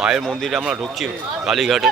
মায়ের মন্দিরে আমরা ঢুকছি কালীঘাটে।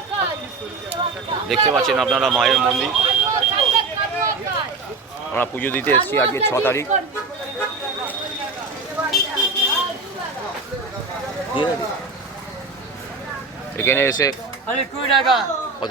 দেখতে পাচ্ছেন আপনারা মায়ের মন্দির। আমরা পুজো দিতে এসেছি আজকে 6 তারিখ। এখানে এসে কত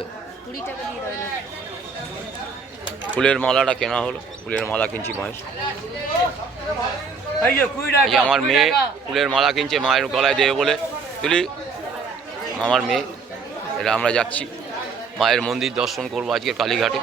ফুলের মালাটা কেনা হলো। ফুলের মালা কিনছি মায়ের। এই আমার মেয়ে ফুলের মালা কিনছে মায়ের গলায় দেবে বলে। তুলি আমার মেয়ে। এটা আমরা যাচ্ছি মায়ের মন্দির দর্শন করবো আজকে কালীঘাটে।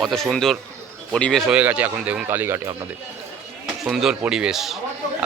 কত সুন্দর পরিবেশ হয়ে গেছে এখন দেখুন কালীঘাটে আপনাদের। সুন্দর পরিবেশ,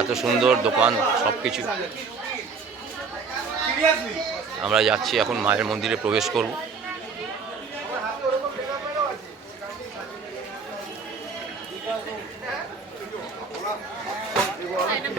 এত সুন্দর দোকান, সব কিছু। আমরা যাচ্ছি এখন মায়ের মন্দিরে প্রবেশ করব।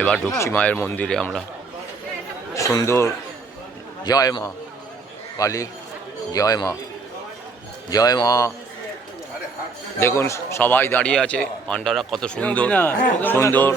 এবার ঢুকছি মায়ের মন্দিরে আমরা। সুন্দর। জয় মা কালী, জয় মা, জয় মা। দেখুন সবাই দাঁড়িয়ে আছে, পান্ডারা কত সুন্দর সুন্দর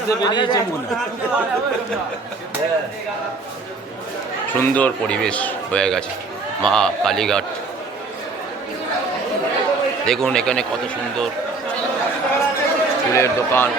সুন্দর পরিবেশ হয়ে গেছে মা কালীঘাট। দেখুন এখানে কত সুন্দর ফুলের দোকান।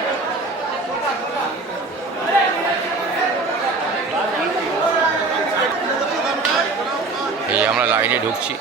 এই আমরা লাইনে ঢুকছি,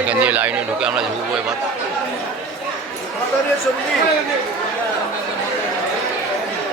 এখান দিয়ে লাইনে ঢুকে আমরা ঢুকবো এবার।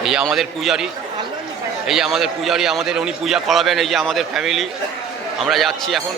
এই যে আমাদের পূজারি, এই যে আমাদের পূজারি, আমাদের উনি পূজা করাবেন। এই যে আমাদের ফ্যামিলি, আমরা যাচ্ছি এখন।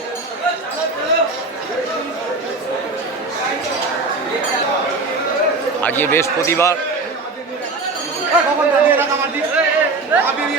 আজকে বৃহস্পতিবার,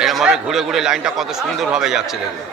এরকমভাবে ঘুরে ঘুরে লাইনটা কত সুন্দরভাবে যাচ্ছে দেখুন।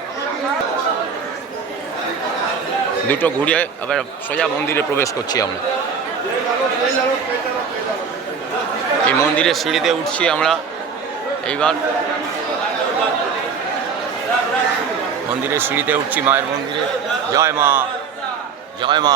দুটো ঘুরে আবার সোজা মন্দিরে প্রবেশ করছি আমরা। এই মন্দিরের সিঁড়িতে উঠছি আমরা এইবার। মন্দিরের সিঁড়িতে উঠছি মায়ের মন্দিরে। জয় মা, জয় মা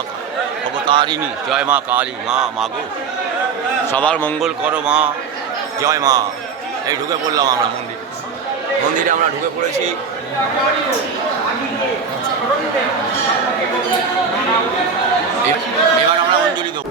অবতারিণী, জয় মা কালী। মা মাগো সবার মঙ্গল করো মা, জয় মা। এই ঢুকে পড়লাম আমরা মন্দিরে। মন্দিরে আমরা ঢুকে পড়েছি। এবার আমরা অঞ্জলি দেবো।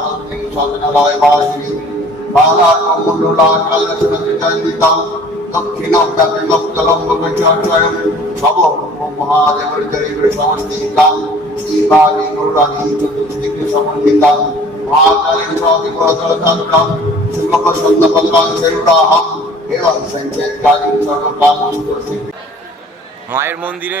মায়ের মন্দিরে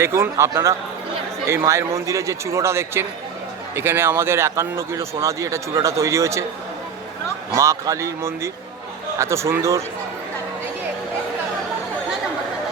দেখুন আপনারা, এই মায়ের মন্দিরে যে চূড়োটা দেখছেন, এখানে আমাদের 51 কিলো সোনা দিয়ে এটা চূড়োটা তৈরি হয়েছে। মা কালীর মন্দির এত সুন্দর।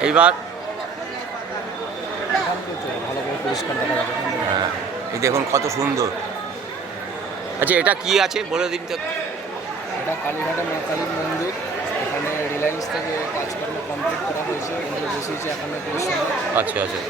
এইবার পরিষ্কার দেখা যাবে। হ্যাঁ, এই দেখুন কত সুন্দর। আচ্ছা, এটা কি আছে বলে দিন তো। এটা কালীঘাটে মা কালীর মন্দির। এখানে রিলায়েন্স থেকে কাজকর্ম কমপ্লিট করা হয়েছে, এগুলো বসিয়েছে এখনো পরিশ্রম। আচ্ছা আচ্ছা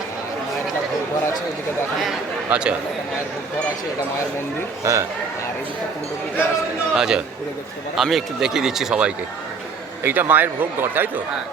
মায়ের একটা ভোগঘর আছে, এদিকে দেখেন। আচ্ছা। মায়ের ভোগঘর আছে, এটা মায়ের মন্দির। হ্যাঁ আর এদিকে কুণ্ডপুকুর আছে, আচ্ছা, ঘুরে দেখতে পারেন। আমি একটু দেখিয়ে দিচ্ছি সবাইকে। এইটা মায়ের ভোগ ঘর, তাই তো? হ্যাঁ,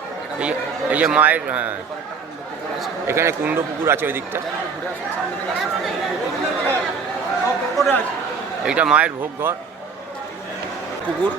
এই যে মায়ের, হ্যাঁ, একটা কুণ্ডপুকুর আছে। এখানে কুণ্ড পুকুর আছে ওই দিকটা। ঘুরে আসুন সামনে থেকে আসুন। এইটা মায়ের ভোগ ঘর, পুকুর।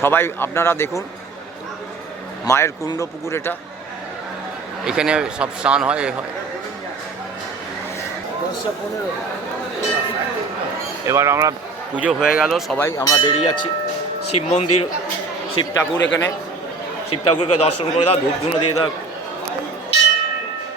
সবাই আপনারা দেখুন, মায়ের কুণ্ড পুকুর এটা। এখানে সব স্নান হয়, এ হয়। এবার আমরা পুজো হয়ে গেল, সবাই আমরা বেরিয়ে যাচ্ছি। শিব মন্দির, শিব ঠাকুর, এখানে শিব ঠাকুরকে দর্শন করে দাও, ধূপ ধুনো দিয়ে দাও।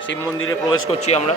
শিব মন্দিরে প্রবেশ করছি আমরা।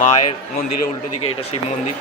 মায়ের মন্দিরে উল্টো দিকে এটা শিব মন্দির।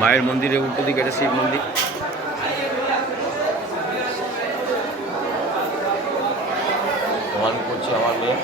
মায়ের মন্দিরে উল্টো দিকে এটা শিব মন্দির। করছি আমার মেয়ে।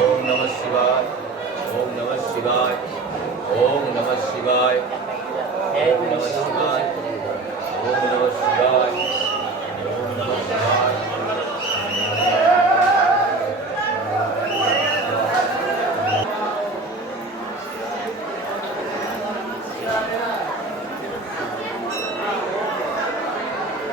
ओम नमः शिवाय, ओम नमः शिवाय, ओम नमः शिवाय, ओम नमः शिवाय, ओम नमः शिवाय, ओम नमः शिवाय।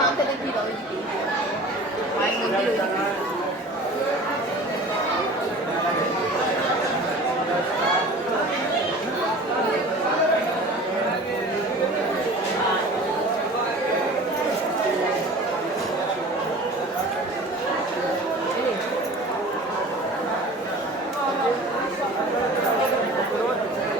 মাকে দেখিয়ে দাও, মায়ের মন্দির ওইদিকে।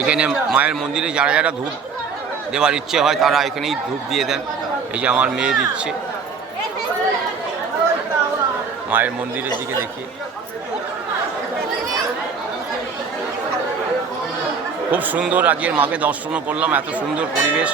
এখানে মায়ের মন্দিরে যারা যারা ধূপ দেওয়ার ইচ্ছে হয় তারা এখানেই ধূপ দিয়ে দেন। এই যে আমার মেয়ে দিচ্ছে। মায়ের মন্দিরের দিকে দেখি, খুব সুন্দর। আজকের মাকে দর্শনও করলাম, এত সুন্দর পরিবেশ।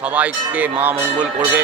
সবাইকে মা মঙ্গল করবে,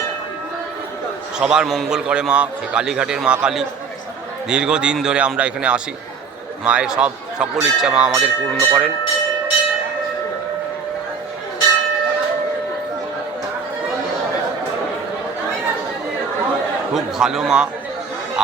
সবার মঙ্গল করে মা। কালীঘাটের মা কালী, দীর্ঘদিন ধরে আমরা এখানে আসি। মায়ের সকল ইচ্ছা মা আমাদের পূর্ণ করেন। খুব ভালো মা।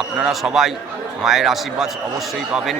আপনারা সবাই মায়ের আশীর্বাদ অবশ্যই পাবেন।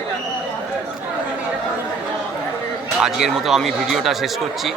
আজকের মতো আমি ভিডিওটা শেষ করছি।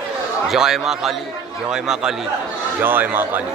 জয় মা কালী, জয় মা কালী, জয় মা কালী।